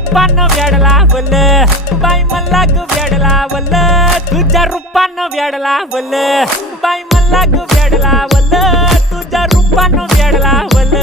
रूपानं वेड लावल बाई मला ग वेड लावल तुझ्या रूपानं वेड लावल बाई मला ग वेड लावल तुझ्या रूपानं वेड लावल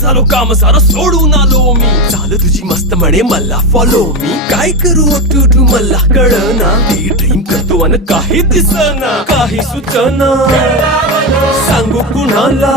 झालो काम सारं सोडून आलो मी चाल तुझी मस्त म्हणे मला फॉलो मी काय करू टू मला कळना ती ड्रीम करतो आणि काही दिसना काही सुचना सांगू कुणाला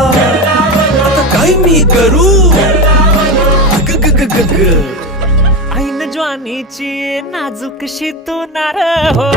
आता काय मी करू ऐन ज्वानीची नाजूकशी तू नार हो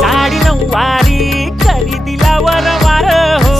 साडी नऊवारी खरी दिला वर वार हो